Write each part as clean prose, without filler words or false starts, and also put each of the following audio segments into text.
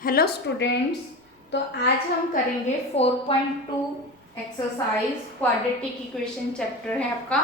Hello students. तो आज हम करेंगे 4.2 एक्सरसाइज क्वाड्रेटिक इक्वेशन चैप्टर है आपका।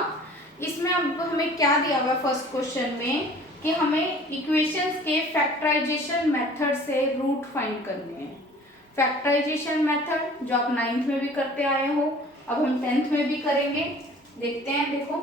इसमें अब हमें क्या दिया हुआ है फर्स्ट क्वेश्चन में कि हमें इक्वेशंस के फैक्टराइजेशन मेथड से रूट फाइंड करने हैं। फैक्टराइजेशन मेथड जो आप 9th में भी करते आए हो, अब हम 10th में भी करेंगे। देखते हैं, देखो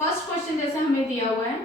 फर्स्ट क्वेश्चन जैसे हमें दिया हुआ है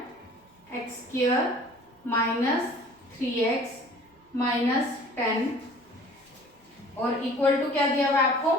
x square minus 3x minus 10 और इक्वल टू क्या दिया हुआ है आपको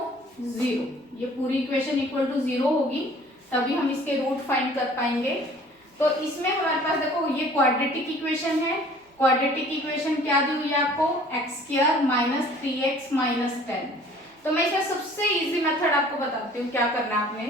0। ये पूरी इक्वेशन इक्वल टू 0 होगी तभी हम इसके रूट फाइंड कर पाएंगे। तो इसमें हमारे पास देखो ये क्वाड्रेटिक इक्वेशन है। क्वाड्रेटिक इक्वेशन क्या दी हुई है आपको x square minus 3x minus 10। तो मैं इसमें सबसे इजी मेथड आपको बताती हूँ क्या करना है आपने।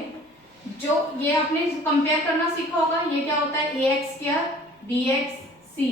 जो ये आपने कंपेयर करना सीखा होगा, ये क्या होता है ए एक्स स्क्वायर बी एक्स सी।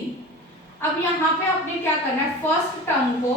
अब यहाँ पे आपने क्या करना है, फर्स्ट टर्म को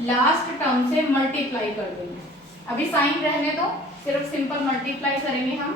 लास्ट टर्म से मल्टीप्लाई कर देंगे। अभी साइन रहने दो, सिर्फ सिंपल मल्टीप्लाई करेंगे हम।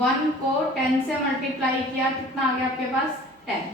1 को 10 से मल्टीप्लाई किया, कितना आ गया आपके पास 10।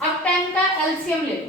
अब 10 का एलसीएम ले लो।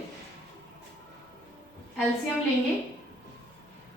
एलसीएम लेंगे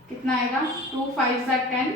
कितना आएगा 2 5 10।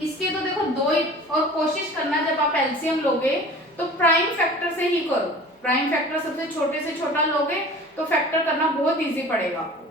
इसके तो देखो दो ही, और कोशिश करना जब आप एलसीएम लोगे तो प्राइम फैक्टर से ही करो। प्राइम फैक्टर सबसे छोटे से छोटा लोगे तो फैक्टर करना बहुत इजी पड़ेगा आपको।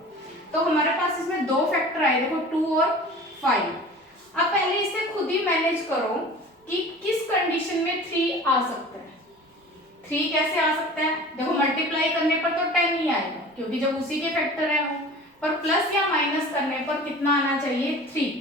तो हमारे पास इसमें दो फैक्टर आए, देखो 2 और 5। अब पहले इसे खुद ही मैनेज करो कि किस कंडीशन में 3 आ सकता है। 3 कैसे आ सकता है, देखो मल्टीप्लाई करने पर तो 10 ही आएगा क्योंकि जब उसी के फैक्टर है वो, पर प्लस या माइनस करने पर कितना आना चाहिए 3।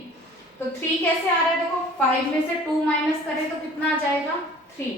तो 3 कैसे आ रहा है, देखो 5 में से 2 माइनस करें तो कितना आ जाएगा 3।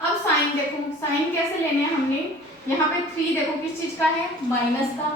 अब साइन देखो, साइन कैसे लेने हैं हमने, यहाँ पे 3 देखो किस चीज का है माइनस का।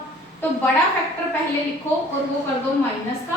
तो बड़ा फैक्टर पहले लिखो और वो कर दो माइनस का,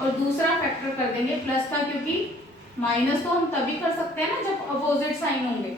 और दूसरा फैक्टर कर देंगे प्लस का, क्योंकि माइनस तो हम तभी कर सकते हैं ना जब अपोजिट साइन होंगे।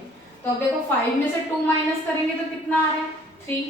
तो अब देखो 5 में से 2 माइनस करेंगे तो कितना आ रहा है 3।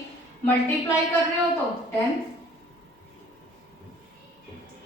मल्टीप्लाई कर रहे हो तो 10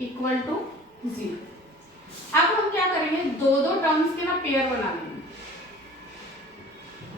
इक्वल टू 0। अब हम क्या करेंगे, दो दो टर्म्स के ना पेयर बना लेंगे।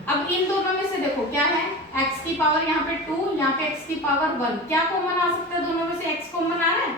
अब इन दोनों में से देखो क्या है, x की पावर यहाँ पे 2, यहाँ पे x की पावर 1। क्या कॉमन आ सकता है दोनों में से, x कॉमन आ रहा है,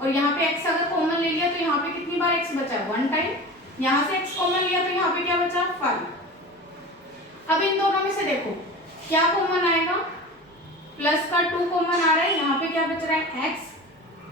और यहाँ पे x अगर कॉमन ले लिया तो यहाँ पे कितनी बार x बचा 1 टाइम। यहाँ से x कॉमन लिया तो यहाँ पे क्या बचा 5। अब इन दोनों में से देखो क्या कॉमन आएगा, प्लस का 2 कॉमन आ रहा है, यहाँ पे क्या बच रहा है x,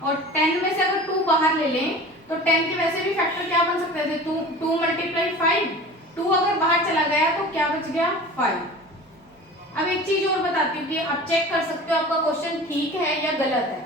और 10 में से अगर 2 बाहर ले लें तो 10 के वैसे भी फैक्टर क्या बन सकते थे 2 मल्टीप्लाई 5। 2 अगर बाहर चला गया तो क्या बच गया 5। अब एक चीज और बताती हूँ कि आप चेक कर सकते हो आपका क्वेश्चन ठीक है या गलत है।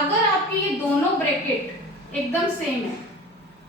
अगर आपके ये दोनों ब्रैकेट एकदम सेम है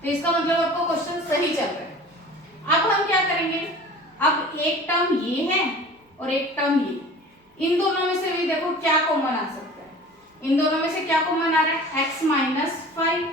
तो इसका मतलब आपका क्वेश्चन सही चल रहा है। अब हम क्या करेंगे, अब एक टर्म ये है और एक टर्म ये, इन दोनों में से भी देखो क्या कॉमन आ सकता है। इन दोनों में से क्या कॉमन आ रहा है x माइनस 5।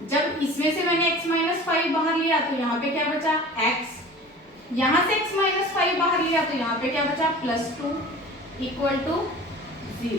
जब इसमें से मैंने x माइनस 5 बाहर लिया तो यहाँ पे क्या बचा x, यहाँ से x माइनस 5 बाहर लिया तो यहाँ पे क्या बचा प्लस 2 इक्वल टू 0।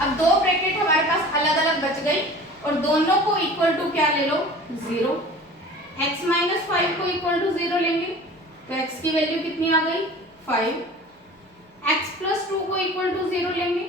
अब दो ब्रैकेट हमारे पास अलग अलग बच गई और दोनों को इक्वल टू क्या ले लो 0। x माइनस 5 को इक्वल टू 0 लेंगे तो x की वैल्यू कितनी आ गई 5। x प्लस 2 को इक्वल टू 0 लेंगे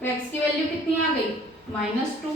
तो x की वैल्यू कितनी आ गई -2।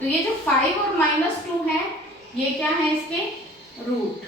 तो ये जो 5 और -2 है ये क्या है इसके रूट।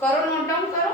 करो नोट डाउन करो।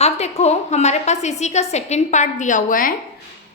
अब देखो हमारे पास इसी का सेकंड पार्ट दिया हुआ है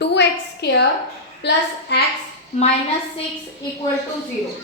2x square plus x minus 6 equal to 0।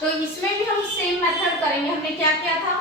तो इसमें भी हम सेम मेथड करेंगे। हमने क्या किया था,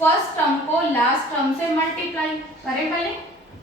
फर्स्ट टर्म को लास्ट टर्म से मल्टीप्लाई करें। पहले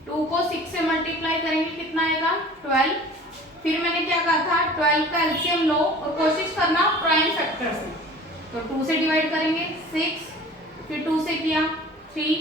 2 को 6 से मल्टीप्लाई करेंगे कितना आएगा 12। फिर मैंने क्या कहा था 12 का एलसीएम लो और कोशिश करना प्राइम फैक्टर से। तो 2 से डिवाइड करेंगे 6, फिर 2 से किया 3,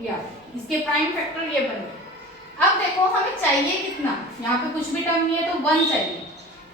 या इसके प्राइम फैक्टर ये बन गए। अब देखो हमें चाहिए कितना, यहाँ पे कुछ भी टर्म नहीं है तो 1 चाहिए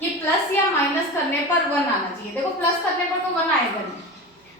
कि प्लस या माइनस करने पर 1 आना चाहिए। देखो प्लस करने पर तो 1 आएगा नहीं,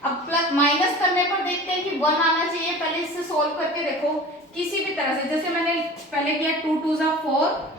अब प्लस माइनस करने पर देखते हैं कि 1 आना चाहिए। पहले इससे सोल्व करके देखो किसी भी तरह से, जैसे मैंने पहले किया 2 2 4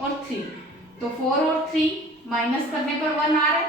और 3, तो 4 और 3 माइनस करने पर 1 आ रहा है।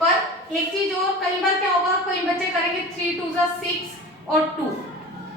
पर एक चीज और, कई बार क्या होगा, कई बच्चे करेंगे 3 2 6 और 2,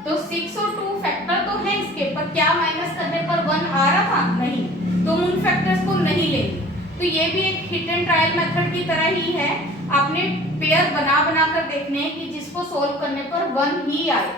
तो 6 और 2 फैक्टर तो है इसके, पर क्या माइनस करने पर 1 आ रहा था? नहीं, तो उन फैक्टर्स को नहीं लेंगे। तो ये भी एक हिट एंड ट्रायल मेथड की तरह ही है, आपने पेयर बना बना कर देखने हैं कि जिसको सोल्व करने पर 1 ही आए।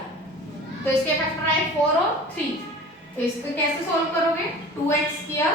तो इसके फैक्टर आए 4 और 3, तो इसको कैसे सोल्व करोगे? 2x स्क्वायर,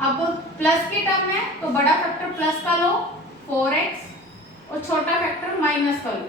अब प्लस के टर्म में तो बड़ा फैक्टर प्लस का लो 4x और छोटा फैक्टर माइनस का लो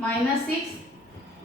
-6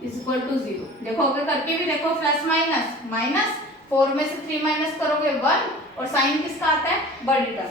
= 0। देखो अगर करके भी देखो, प्लस माइनस माइनस, 4 में से 3 माइनस करोगे 1, और साइन किसका आता है? बड़ी टर्म।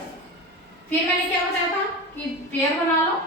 फिर मैंने क्या बताया था कि पेयर बना लो,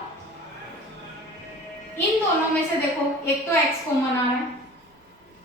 इन दोनों में से देखो एक तो x कॉमन आ रहा है,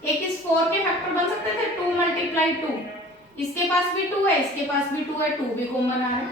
एक इस 4 के फैक्टर बन सकते थे 2 × 2, इसके पास भी 2 है, इसके पास भी 2 है, 2 भी कॉमन आ रहा है,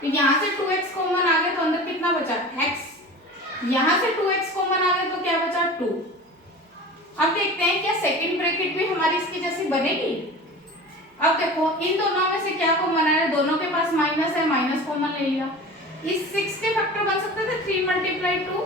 तो यहाँ से 2x कॉमन आ गया, तो अंदर कितना बचा? x। यहाँ से 2x कॉमन आ गया तो क्या बचा? 2। अब देखते हैं क्या सेकंड ब्रैकेट भी हमारी इसकी जैसी बनेगी। अब देखो इन दोनों में से क्या कॉमन आ रहा है? दोनों के पास माइनस है, माइनस कॉमन ले लिया। इस 6 के फैक्टर बन सकते थे 3 × 2,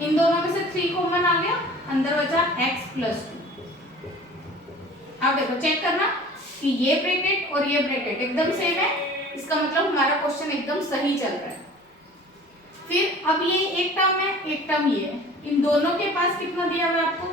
इन दोनों में से 3 कॉमन आ गया, अंदर बचा x + 2। अब देखो चेक करना कि ये ब्रैकेट और ये ब्रैकेट एकदम सेम है, इसका मतलब हमारा क्वेश्चन एकदम सही चल रहा है। फिर अब ये एक टर्म है, एक टर्म ये है, इन दोनों के पास कितना दिया हुआ है आपको?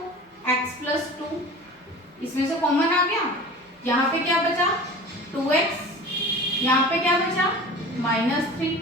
x + 2, इसमें से कॉमन आ गया, यहाँ पे क्या बचा? 2x, यहाँ पे क्या बचा? -3।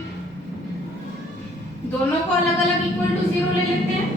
दोनों को अलग अलग = 0 ले लेते हैं।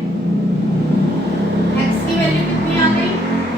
x की वैल्यू कितनी आ गई?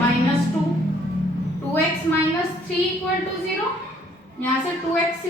-2, 2x - 3 = 0, यहाँ से 2x =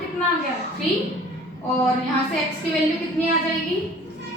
कितना आ गया? 3, और यहाँ से x की वैल्यू कितनी आ जाएगी?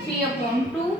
3/2।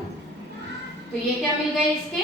तो ये क्या मिल गए? इसके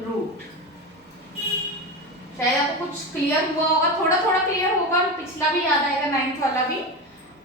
रूट। शायद आपको कुछ क्लियर हुआ होगा, थोड़ा थोड़ा क्लियर होगा, पिछला भी याद आएगा 9th वाला भी,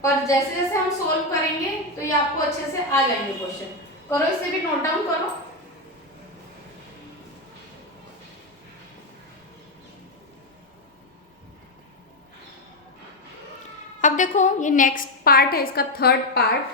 पर जैसे जैसे हम सोल्व करेंगे तो ये आपको अच्छे से आ जाएंगे क्वेश्चन। करो, इसे भी नोट डाउन करो। अब देखो ये नेक्स्ट पार्ट है, इसका थर्ड पार्ट।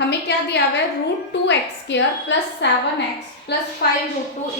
हमें क्या दिया हुआ है? √2x² + 7x + 5√2 =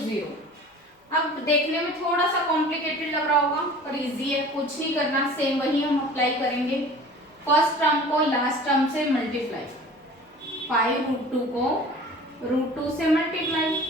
0। अब देखने में थोड़ा सा कॉम्प्लिकेटेड लग रहा होगा, पर इजी है, कुछ नहीं करना, सेम वही हम अप्लाई करेंगे। फर्स्ट टर्म को लास्ट टर्म से मल्टीप्लाई, 5√2 को √2 से मल्टीप्लाई।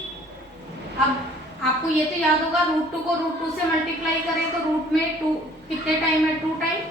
अब आपको ये तो याद होगा, √2 को √2 से मल्टीप्लाई करें तो रूट में 2 कितने टाइम है? 2 टाइम,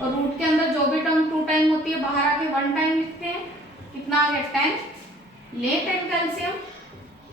और रूट के अंदर जो भी टर्म 2 टाइम होती है बाहर आके 1 टाइम लिखते हैं। कितना आ गया? 10। ले 10 कैल्शियम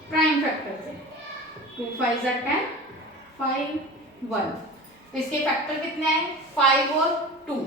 प्राइम फैक्टर से, 2 5 10, 5 1, तो इसके फैक्टर कितने हैं? 5 और 2।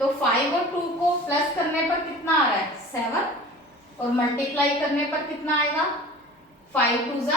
तो 5 और 2 को प्लस करने पर कितना आ रहा है? 7, और मल्टीप्लाई करने पर कितना आएगा? 5 2 10,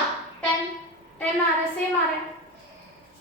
10 आ रहा है, सेम आ रहा है।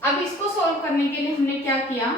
अब इसको सोल्व करने के लिए हमने क्या किया?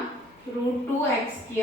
√2x²।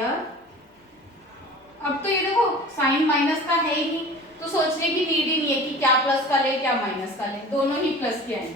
अब तो ये देखो साइन माइनस का है ही, तो सोचने की नीड ही नहीं है कि क्या प्लस का ले क्या माइनस का ले, दोनों ही प्लस के आएंगे।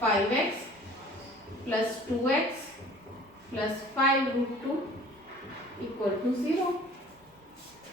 5x + 2x + 5√2 = 0।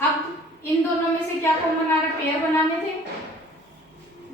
अब इन दोनों में से क्या कॉमन आ रहा है? पेयर बनाने थे,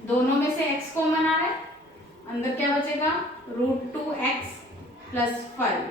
दोनों में से x कॉमन आ रहा है, अंदर क्या बचेगा? √2x + 5।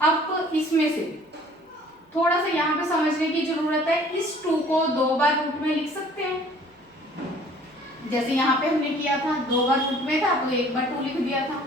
अब इसमें से थोड़ा सा यहाँ पे समझने की जरूरत है, इस 2 को 2 बार रूट में लिख सकते हैं। जैसे यहाँ पे हमने किया था, 2 बार रूट में था तो 1 बार 2 लिख दिया था।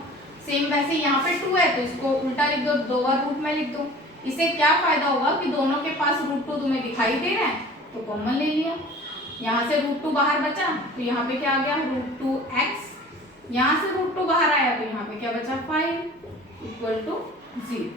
सेम वैसे यहाँ पे 2 है तो इसको उल्टा लिख दो, 2 बार रूट में लिख दो। इससे क्या फायदा होगा कि दोनों के पास √2 तुम्हें दिखाई दे रहा है तो कॉमन ले लिया। यहाँ से √2 बाहर बचा तो यहाँ पे क्या आ गया? √2x। यहाँ से √2 बाहर आया तो यहाँ पे क्या बचा? 5 = 0।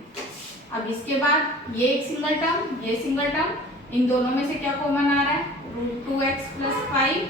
अब इसके बाद ये एक सिंगल टर्म, ये सिंगल टर्म, इन दोनों में से क्या कॉमन आ रहा है? √2x + 5,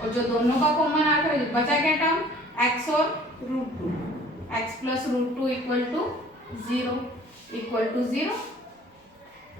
और जो दोनों का कॉमन आ रहा है बचा क्या टर्म? x और √2, x + √2 = 0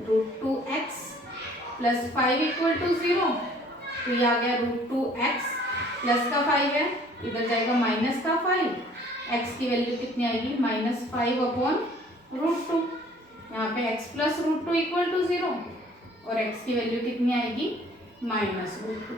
√2x + 5 = 0। तो ये आ गया √2x, प्लस का 5 है, इधर जाएगा माइनस का 5, x की वैल्यू कितनी आएगी? -5/√2। यहाँ पे x plus root two equal to 0 और x की वैल्यू कितनी आएगी माइनस रूट टू।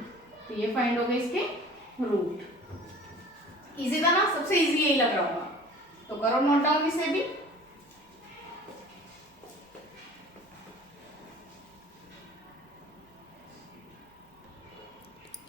तो ये फाइंड हो गए इसके रूट। इजी था ना, सबसे इजी यही लग रहा होगा, तो करो नोट डाउन इसे भी।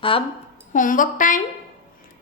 अब होमवर्क टाइम।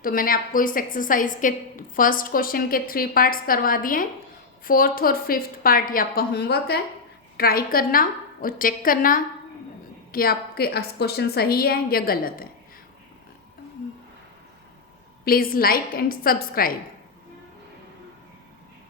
तो मैंने आपको इस एक्सरसाइज के फर्स्ट क्वेश्चन के 3 पार्ट्स करवा दिए हैं। 4th और 5th पार्ट ये आपका होमवर्क है। ट्राई करना और चेक करना कि आपके क्वेश्चन सही है या गलत है। Please like and subscribe.